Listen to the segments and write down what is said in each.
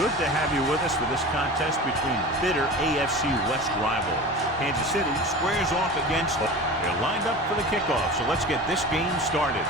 Good to have you with us for this contest between bitter AFC West rivals. Kansas City squares off against. They're lined up for the kickoff, so let's get this game started.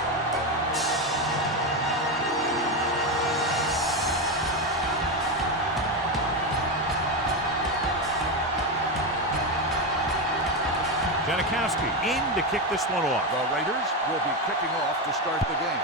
Janikowski in to kick this one off. The Raiders will be kicking off to start the game.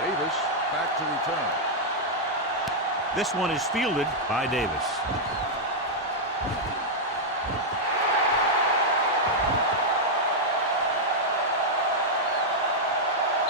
Davis back to return. This one is fielded by Davis.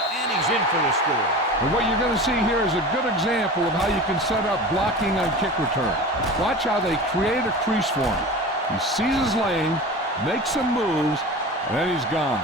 And he's in for the score. And what you're going to see here is a good example of how you can set up blocking on kick return. Watch how they create a crease for him. He sees his lane, makes some moves, and then he's gone.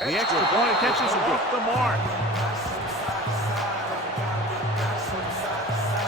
The extra point catches off the mark.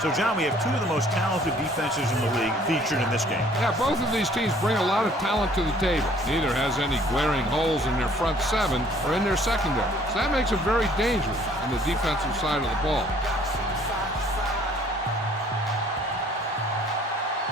So, John, we have two of the most talented defenses in the league featured in this game. Yeah, both of these teams bring a lot of talent to the table. Neither has any glaring holes in their front seven or in their secondary. So that makes them very dangerous on the defensive side of the ball.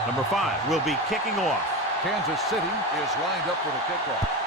Number 5 will be kicking off. Kansas City is lined up for the kickoff.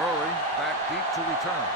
Murray back deep to return.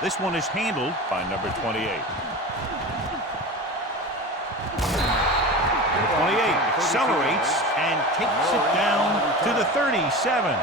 This one is handled by number 28. Number 28 accelerates and takes it down to the 37.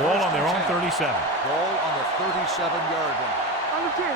Ball on their own 37. Ball on the 37-yard line. On the 10.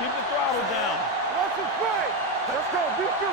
Keep the throttle down. Watch the play. Let's go. Beat you.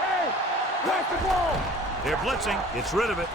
Hey, watch the ball. They're blitzing. Gets rid of it.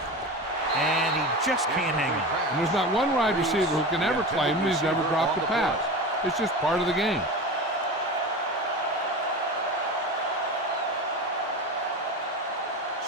And he just can't hang on. And there's not one wide receiver who can ever claim he's never dropped a pass. It's just part of the game.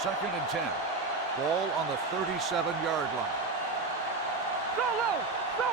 Second and 10. Ball on the 37-yard line. Go low. Go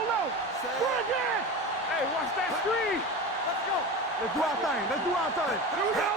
again. Hey, watch that screen. Let's go. Let's do our thing. Here we go.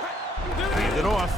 Hand it off.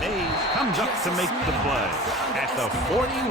Mays comes up to make the play at the 41.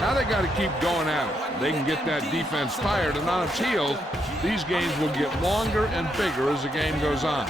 Now they got to keep going at it. They can get that defense tired and on its heels. These games will get longer and bigger as the game goes on.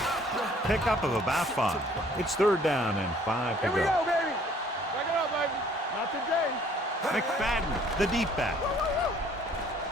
Pickup of about 5. It's third down and 5 to Here we go. go, baby. Back it up, baby. Not today. McFadden, the deep back.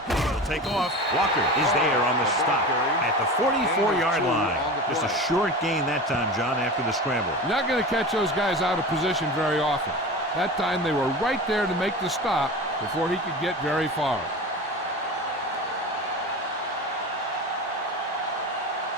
He'll take off. Walker is there on the stop at the 44-yard line. Just a short gain that time, John, after the scramble. You're not going to catch those guys out of position very often. That time they were right there to make the stop before he could get very far.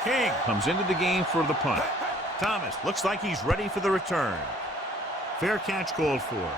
King comes into the game for the punt. Thomas looks like he's ready for the return. Fair catch called for.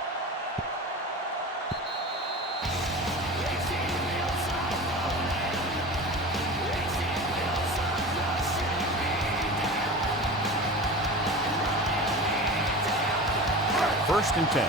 First and 10.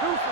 Let's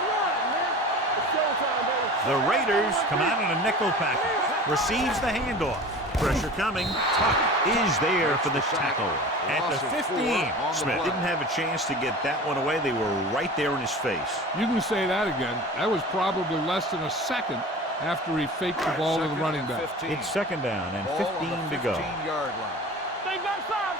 run, man. It's showtime, baby. The Raiders come out on a nickel package. Receives the handoff. Pressure coming. Tuck is there for the tackle. At the 15. Smith didn't have a chance to get that one away. They were right there in his face. You can say that again. That was probably less than a second after he faked the ball to the running back. It's second down and 15 to go. 15-yard line. Stay back side.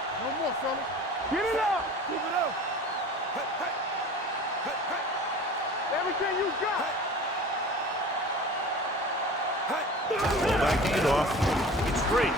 No more, fella. Get it up. Keep it up. Everything you got. Fullback handoff. It's free.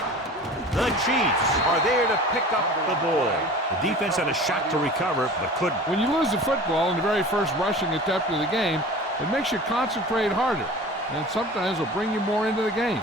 The Chiefs are there to pick up the ball. The defense had a shot to recover, but couldn't. When you lose the football in the very first rushing attempt of the game, it makes you concentrate harder, and sometimes will bring you more into the game.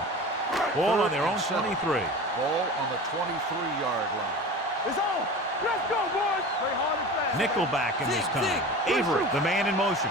Ball on their own 23. Ball on the 23-yard line. It's on. Let's go, boys. Play hard and fast. Nickelback in this time. Avery, the man in motion.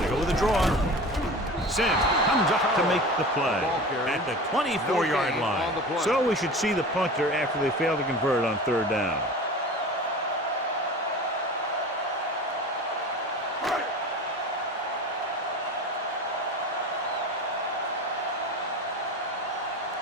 They go with a draw. Sims comes up to make the play at the 24-yard line. So we should see the punter after they fail to convert on third down.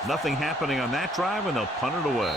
Nothing happening on that drive, and they'll punt it away.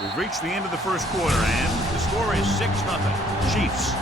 We've reached the end of the first quarter, and the score is 6-0. Chiefs.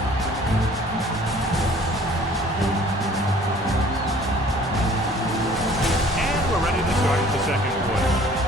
And we're ready to start the second quarter.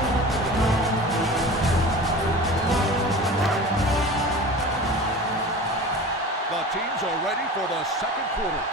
The teams are ready for the second quarter.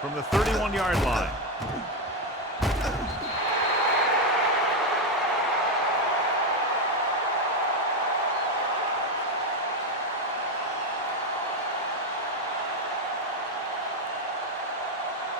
From the 31-yard line.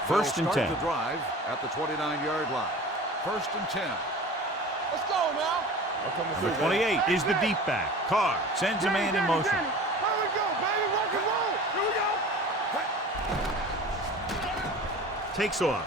First and 10. The drive at the 29-yard line. First and 10. Let's go now. Number 28 is the deep back. Carr sends a man in motion. Here we go, baby. Rock and roll. Here we go. Takes off.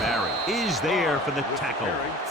Barry is there for the tackle.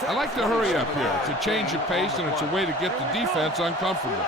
I like to hurry up here. It's a change of pace, and it's a way to get the defense uncomfortable.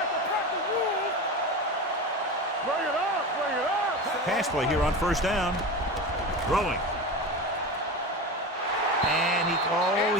Bring it up. Bring it up. Pass play here on first down. Throwing. And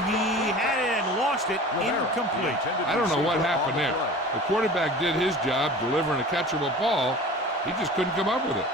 he had it and lost it. Incomplete. I don't know what happened there. The quarterback did his job delivering a catchable ball. He just couldn't come up with it.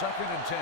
Second and 10.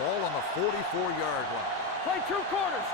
Ball on the 44-yard line. Play two quarters.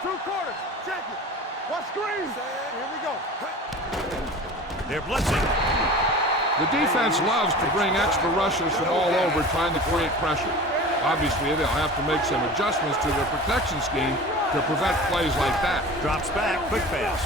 Check it. What screen? Here we go. They're blitzing. The defense loves to bring extra rushers from all over trying to create pressure. Obviously, they'll have to make some adjustments to their protection scheme to prevent plays like that. Drops back. Quick pass.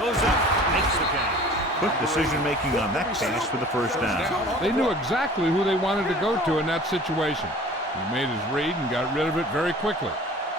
Goes up. Makes the catch. Quick decision-making on that pass for the first down. They knew exactly who they wanted to go to in that situation. He made his read and got rid of it very quickly.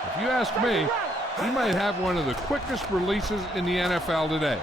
If you ask me, he might have one of the quickest releases in the NFL today.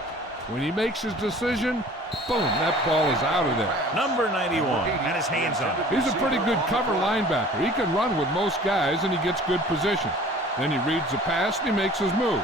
When he makes his decision, boom, that ball is out of there. Number 91 had his hands on it. He's a pretty good cover linebacker. He can run with most guys, and he gets good position. Then he reads the pass, and he makes his move.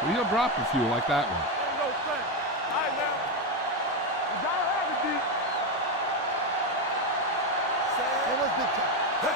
But he'll drop a few like that one.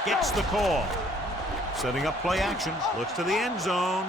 Gets the call. Setting up play action. Looks to the end zone.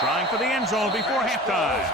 Trying for the end zone before halftime.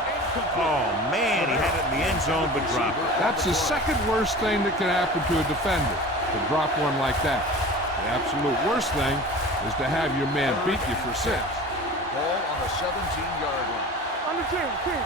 Oh, man, he had it in the end zone, but dropped it. That's the second worst thing that can happen to a defender, to drop one like that. The absolute worst thing is to have your man beat you for 6. Ball on the 17-yard line. On the 10. Hey,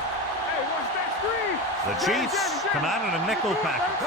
watch that screen. The Chiefs come out in a nickel package.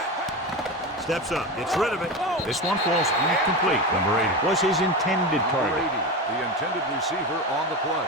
Steps up, gets rid of it. This one falls incomplete. Number 80 was his intended target. Number 80, the intended receiver on the play.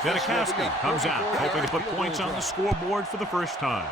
Janikowski comes out, hoping to put points on the scoreboard for the first time.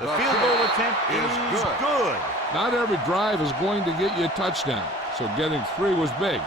The field goal attempt is good. Not every drive is going to get you a touchdown, so getting 3 was big.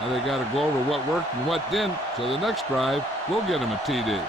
Now they got to go over what worked and what didn't, so the next drive will get him a TD.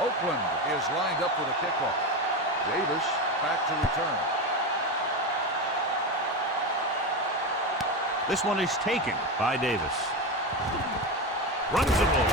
Oakland is lined up for the kickoff. Davis back to return. This one is taken by Davis. Runs the ball.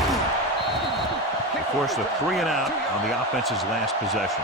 Forced a 3 and out on the offense's last possession.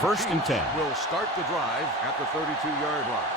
First and 10. Will start the drive at the 32-yard line.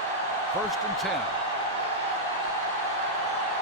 First and 10.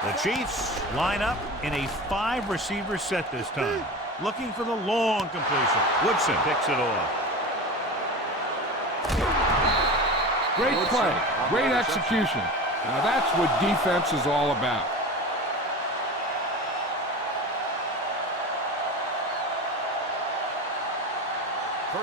The Chiefs line up in a 5-receiver set this time. Looking for the long completion. Woodson picks it off. Great play, great execution. Now that's what defense is all about.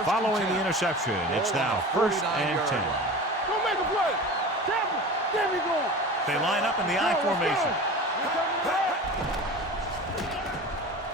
Following the interception, it's now first and 10. Don't make a play. Tampa, there we go. They line up in the I formation.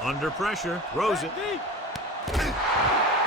Under pressure, throws it.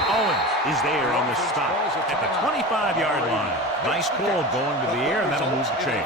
Owens is there on the stop at the 25-yard line. Nice call going to the air, and that'll move the chain.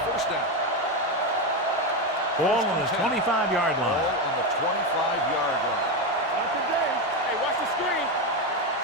Ball on the 25-yard line. Ball on the 25-yard line. Not today. Hey, watch the screen.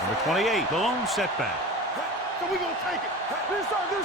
Number 28, the lone setback. So we gonna take it. Do something.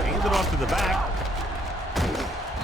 Hands it off to the back.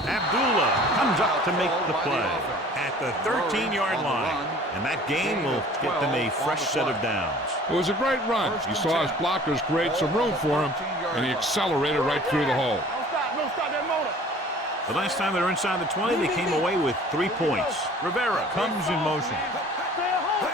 Abdullah comes up to make the play at the 13-yard line. And that gain will get them a fresh set of downs. It was a great run. He saw his blockers create some room for him, and he accelerated right through the hole. Don't stop that motor. The last time they were inside the 20, they came away with 3 points. Rivera comes in motion. Stay at home.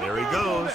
There he goes.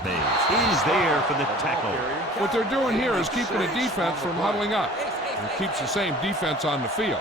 He's there for the tackle. What they're doing here is keeping the defense from huddling up. It keeps the same defense on the field.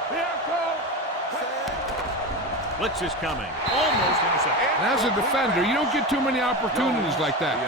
Blitz is coming. Almost intercepted. And as a defender, you don't get too many opportunities like that.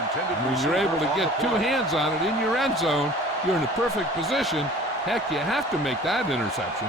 When you're able to get 2 hands on it in your end zone, you're in the perfect position. Heck, you have to make that interception.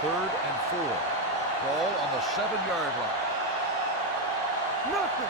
3rd and 4. Ball on the 7-yard line. Nothing.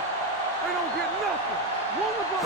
They don't get nothing.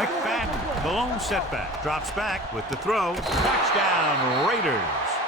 McFadden, the lone setback, drops back with the throw. Touchdown, Raiders.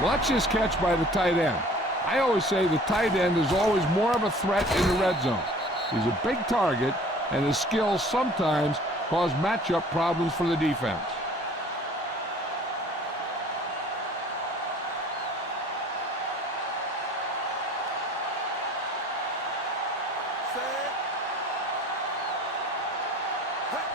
Watch this catch by the tight end. I always say the tight end is always more of a threat in the red zone. He's a big target, and his skills sometimes cause matchup problems for the defense.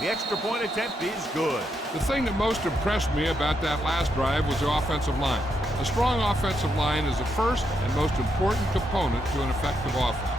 The extra point attempt is good. The thing that most impressed me about that last drive was the offensive line. A strong offensive line is the first and most important component to an effective offense.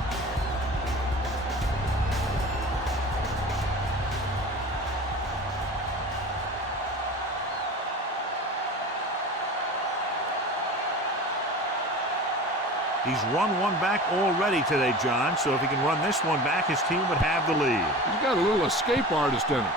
He's run one back already today, John, so if he can run this one back, his team would have the lead. He's got a little escape artist in him.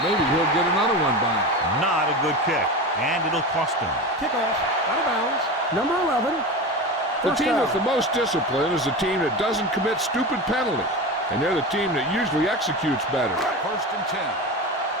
Maybe he'll get another one by him. Not a good kick, and it'll cost him. Kickoff, out of bounds, number 11. The team down. with the most discipline is the team that doesn't commit stupid penalties, and they're the team that usually executes better. 1st and 10.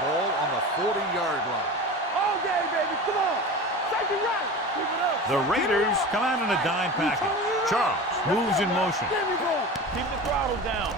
Ball on the 40-yard line. All day, baby. Come on. Safety right. Keep it up. The Raiders come out in a dime package. Charles moves in motion. There we go. Keep the throttle down.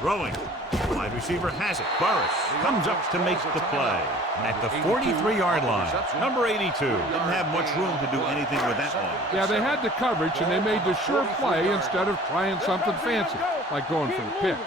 Throwing. Wide receiver has it. Burris comes up to make the play at the 43-yard line. Number 82 didn't have much room to do anything with that one. Yeah, they had the coverage, and they made the sure play instead of trying something fancy, like going for the pick.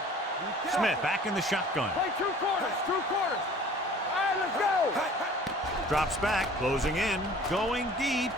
Smith back in the shotgun. Play 2 quarters. 2 quarters. All right, let's go. Drops back, closing in, going deep.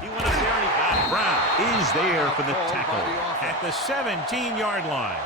He went up there and he got it. Brown is there for the tackle at the 17-yard line.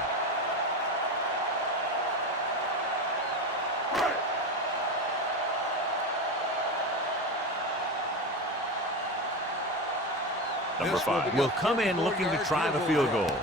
Number 5 will come in looking to try the field goal.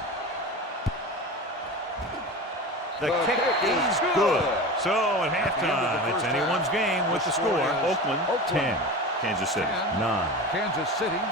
The kick is good. So at halftime, it's anyone's game with the score. Oakland 10, Kansas City 9. Kansas City 9.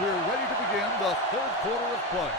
We're ready to begin the 3rd quarter of play.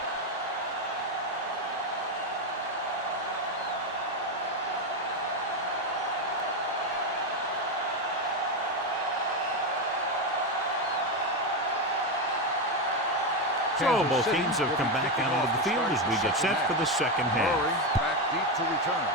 So both teams have come back out onto the field as we get set for the second half. Back deep to return.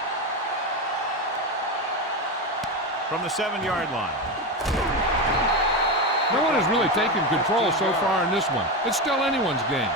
From the 7-yard line. No one has really taken control so far in this one. It's still anyone's game.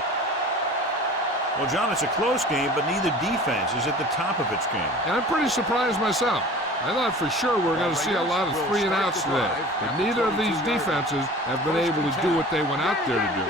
Well, John, it's a close game, but neither defense is at the top of its game. And I'm pretty surprised myself. I thought for sure we're going to see a lot of 3 and outs today. But neither of these defenses have been able to do what they went out there to do.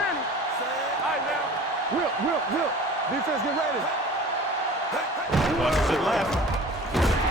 Will. Defense, get ready. Pushes it left.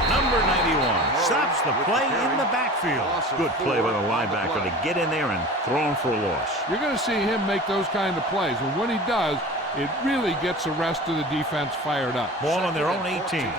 Number 91 stops the play in the backfield. Good play by the linebacker to get in there and throw him for a loss. You're going to see him make those kind of plays. And when he does, it really gets the rest of the defense fired up. Ball on their own 18.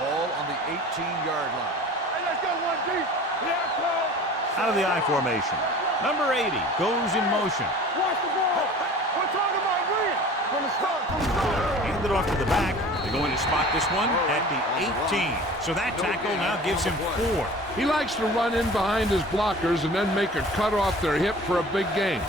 Ball on the 18-yard line. Hey, let's go 1 deep. Yeah, call. Out of the I formation. Number 80 goes in motion. Watch the ball. We're talking about Williams. From the start. Hand it off to the back. They're going to spot this one at the 18. So that tackle now gives him 4. He likes to run in behind his blockers and then make a cut off their hip for a big gain.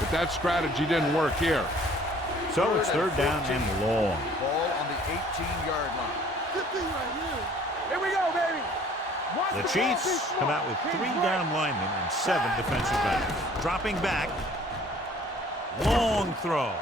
But that strategy didn't work here. So it's third down and long. Ball on the 18-yard line. Here we go, baby. Watch The ball, Chiefs be smart. come out with 3 He's down linemen and 7 defensive backs. Dropping back. Long throw.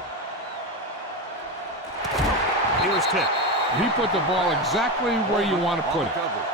He was tipped. He put the ball exactly where you want to put it. Coverage.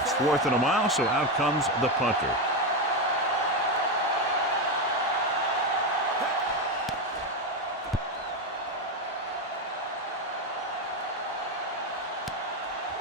It's 4th and a mile, so out comes the punter.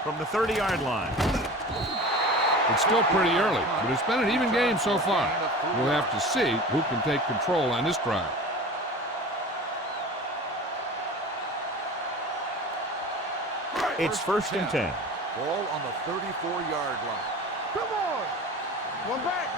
From the 30-yard line. It's still pretty early, but it's been an even game so far. We'll have to see who can take control on this drive. It's 1st and 10. Ball on the 34-yard line. Come on. One back.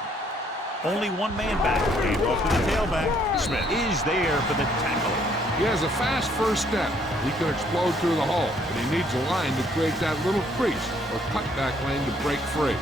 Only one man back. Hand off to the tailback. Smith is there for the tackle. He has a fast first step. He can explode through the hole, but he needs a line to create that little crease or cutback lane to break free.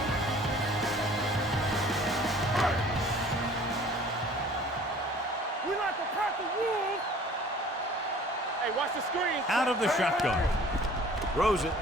We like to pack the wolves. Hey, watch the screen. Out of the shotgun. Throws it.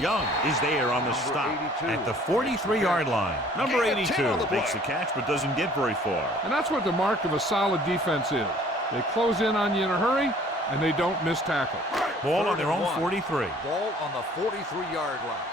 Young is there on the stop at the 43-yard line. Number 82 makes the catch but doesn't get very far. And that's what the mark of a solid defense is. They close in on you in a hurry, and they don't miss tackle. Ball on their own 1. 43. Ball on the 43-yard line.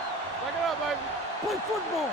Back it up, baby. Play football.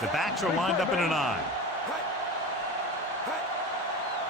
The backs are lined up in an I.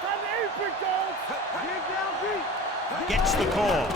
Time to aim, big dog. Get down deep. Gets the call.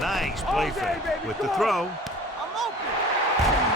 Nice play fake. With the throw, I'm open.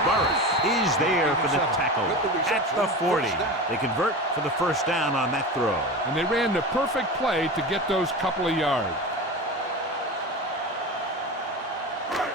Burris is there for the tackle at the 40. They convert for the first down on that throw. And they ran the perfect play to get those couple of yards.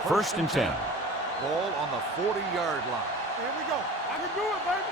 1st and 10. Ball on the 40-yard line. Here we go. I can do it, baby.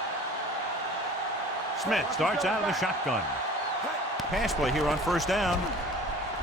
Smith starts out of the shotgun. Pass play here on first down.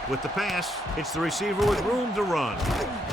With the pass, it's the receiver with room to run.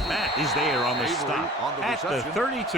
Matt is there on the stop at the 32.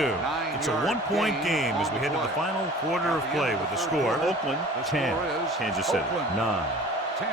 It's a one-point game as we head to the final quarter of play with the score. Oakland 10, Kansas City 9. 10,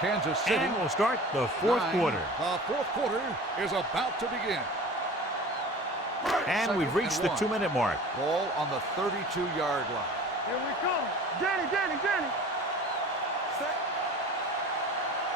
Kansas City. And we'll start the 4th 9. quarter. The 4th quarter is about to begin. And we've reached the 2-minute mark. Ball on the 32-yard line. Here we come. Danny.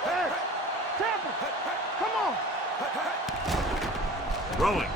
Hey, Tampa. Come on. Throwing.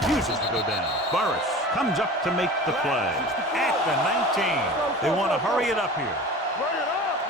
Refuses to go down. Burris comes up to make the play. At the 19. They want to hurry it up here. Bring it up.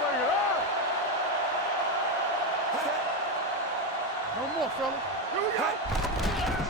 No more, fellas. Here we go.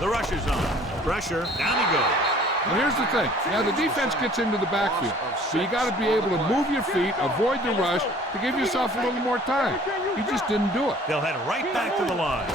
The rush is on. Pressure. Down he goes. Well, here's the thing. Yeah, the defense gets into the backfield, so you got to be able to move your feet, avoid the rush, to give yourself a little more time. He just didn't do it. They'll head right back to the line.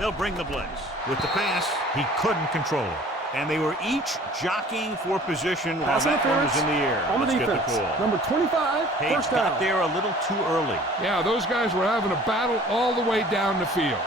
They'll bring the blitz. With the pass, he couldn't control it. And they were each jockeying for position while that one was in the air. On the Let's get the defense. call. Number 25, Hey, first down. got there a little too early. Yeah, those guys were having a battle all the way down the field.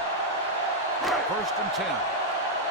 1st and 10.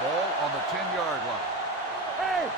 Ball on the 10-yard line. Hey,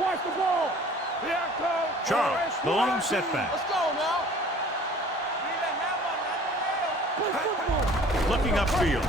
watch the ball. Here I come. Charles, the lone setback. Let's go now. Play football. Looking upfield.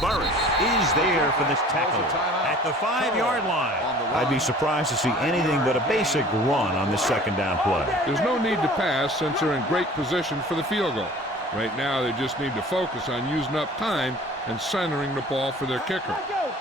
Burris is there for this tackle at the 5-yard line. I'd be surprised to see anything but a basic run on this second down play. There's no need to pass since they're in great position for the field goal. Right now, they just need to focus on using up time and centering the ball for their kicker. Let go.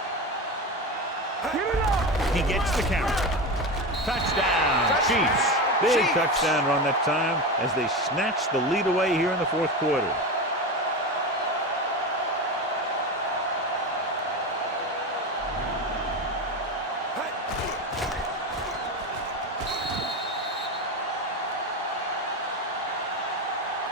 Get it up. He gets the carry. Touchdown, Chiefs. Big touchdown run that time as they snatch the lead away here in the 4th quarter.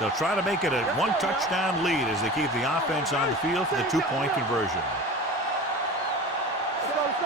They'll try to make it a one-touchdown lead as they keep the offense on the field for the two-point conversion.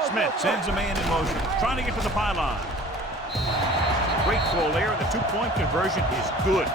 Smith sends a man in motion, trying to get to the pylon. Great throw there. The two-point conversion is good.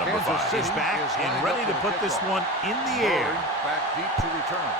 Number 5 is back and ready to put this one in the air. Back deep to return.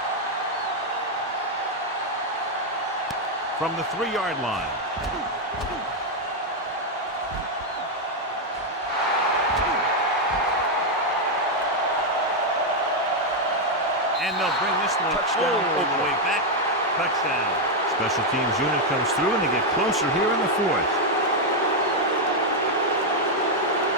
From the 3-yard line. And they'll bring this one all the way back. Touchdown. Special teams unit comes through and they get closer here in the 4th.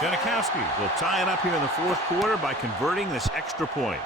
Janikowski will tie it up here in the 4th quarter by converting this extra point.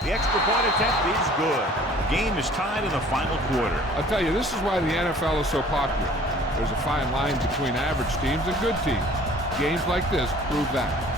The extra point attempt is good. The game is tied in the final quarter. I'll tell you, this is why the NFL is so popular. There's a fine line between average teams and good teams. Games like this prove that.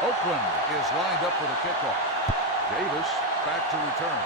Oakland is lined up for the kickoff. Davis back to return.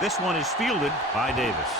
This one is fielded by Davis.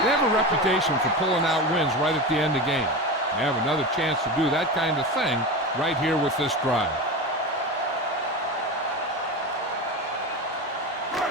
They have a reputation for pulling out wins right at the end of games. They have another chance to do that kind of thing right here with this drive.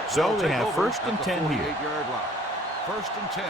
So they have 1st and 10 here. 48-yard line. 1st and 10.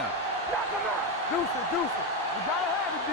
Deuce it. You gotta have it, D.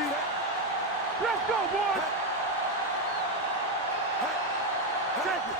Let's go, boys. Check it.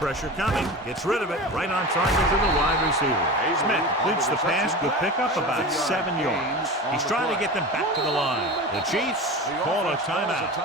Pressure coming. Gets rid of it. Right on target to the wide receiver. Smith completes the pass. Good pickup about 7 yards. He's trying to get them back to the line. The Chiefs call a timeout.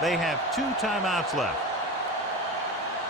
They have 2 timeouts left.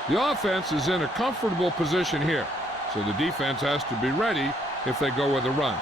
The offense is in a comfortable position here, so the defense has to be ready if they go with a run.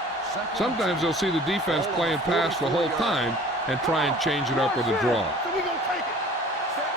Sometimes they'll see the defense playing pass the whole time and try and change it up with a draw. So we gonna take it.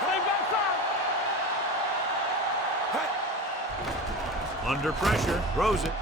Play backside. Under pressure, throws it,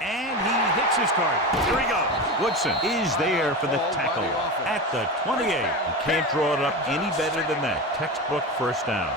and he hits his target. Here he goes. Woodson is there for the tackle at the 28. You can't draw it up any better than that. Textbook first down.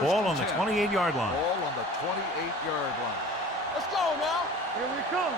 Ball on the 28-yard line. Ball on the 28-yard line. Let's go now. Here we come.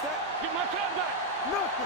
Set. Get my cat back. Nothing.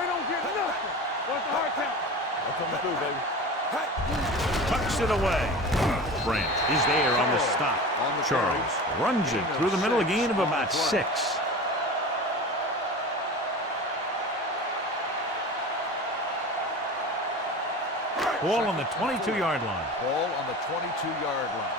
They don't get nothing. What's the hard count? I'm coming through, baby. Tucks it away. Branch is there on the stop. Charles runs it through the middle, a gain of about 6. Ball on the 22-yard line. Ball on the 22-yard line.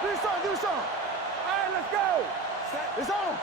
Do something. All right, let's go. It's on.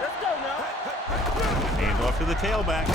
Let's go now. Hand off to the tailback.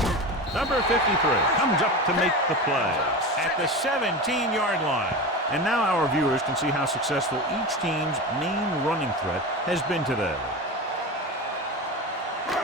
Number 53 comes up to make the play at the 17-yard line. And now our viewers can see how successful each team's main running threat has been today.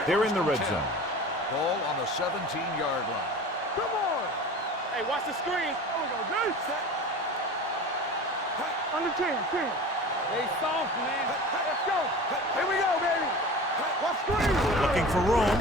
They're in the red zone. Ball on the 17-yard line. Come on. Hey, watch the screen. There we go, dude. Under 10. They soft, man. Let's go. Here we go, baby. Watch screen. Looking for room.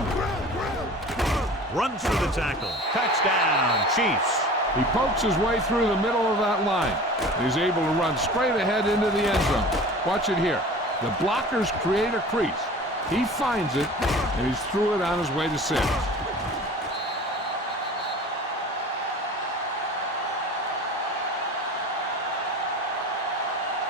Runs through the tackle. Touchdown, Chiefs. He pokes his way through the middle of that line. He's able to run straight ahead into the end zone. Watch it here. The blockers create a crease. He finds it, and he's through it on his way to 6.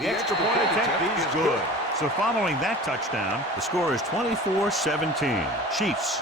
The extra point attempt is good. So following that touchdown, the score is 24-17. Chiefs.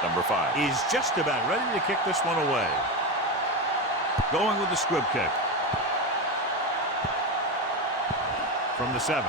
Number 5 is just about ready to kick this one away. Going with the squib kick. From the 7.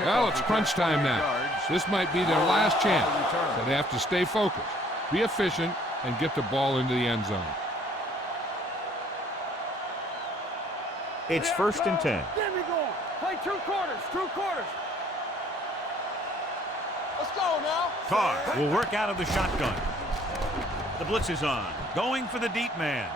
Well, it's crunch time now. This might be their last chance, so they have to stay focused, be efficient, and get the ball into the end zone. It's 1st and 10. Get me going. Play 2 quarters. 2 quarters. Let's go now. Carr will work out of the shotgun. The blitz is on. Going for the deep man.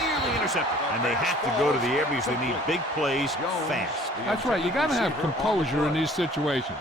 Nearly intercepted. And they have to go to the air because they need big plays fast. That's right. You got to have composure in these situations.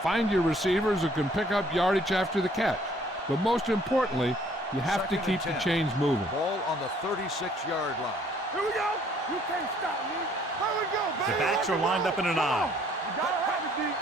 Find your receivers who can pick up yardage after the catch. But most importantly, you have to keep the chains moving. Ball on the 36-yard line. Here we go. You can't stop me. Here we go, baby. The backs are lined up in an eye. You gotta have it, D.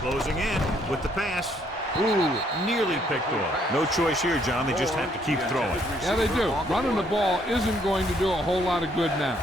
Closing in with the pass. Ooh, nearly picked off. No choice here, John. They just have to keep throwing. Yeah, they do. Running the ball isn't going to do a whole lot of good now.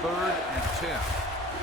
3rd and 10.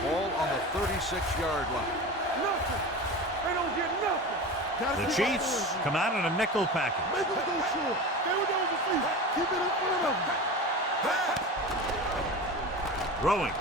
Ball on the 36-yard line. Nothing. They don't get nothing. The Chiefs come out in a nickel package. Make them go short. Stay with those feet. Keep it in front of them. Throwing.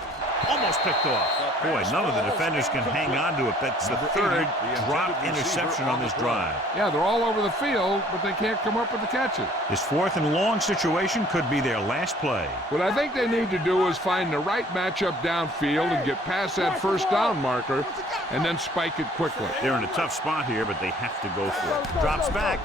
Almost picked off. Boy, none of the defenders can hang on to it. That's the 3rd drop interception on this drive. Yeah, they're all over the field, but they can't come up with the catches. This 4th and long situation could be their last play. What I think they need to do is find the right matchup downfield and get past that 1st down marker and then spike it quickly. They're in a tough spot here, but they have to go for it. Drops back.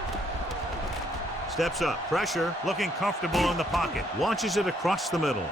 Steps up. Pressure. Looking comfortable in the pocket. Launches it across the middle.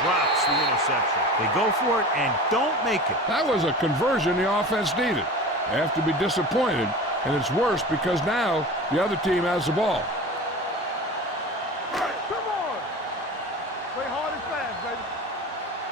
Drops the interception. They go for it and don't make it. That was a conversion the offense needed. They have to be disappointed, and it's worse because now the other team has the ball. Come on. Play hard and fast, baby.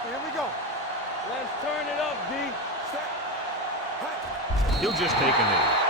Here we go. Let's turn it up, D. He'll just take a knee.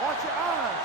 Watch your eyes.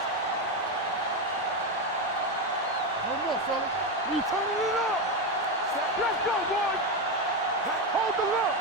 No more, fellas. We turning it up. Let's go, boys. Hold the look.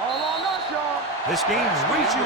All on us, y'all. This game's way too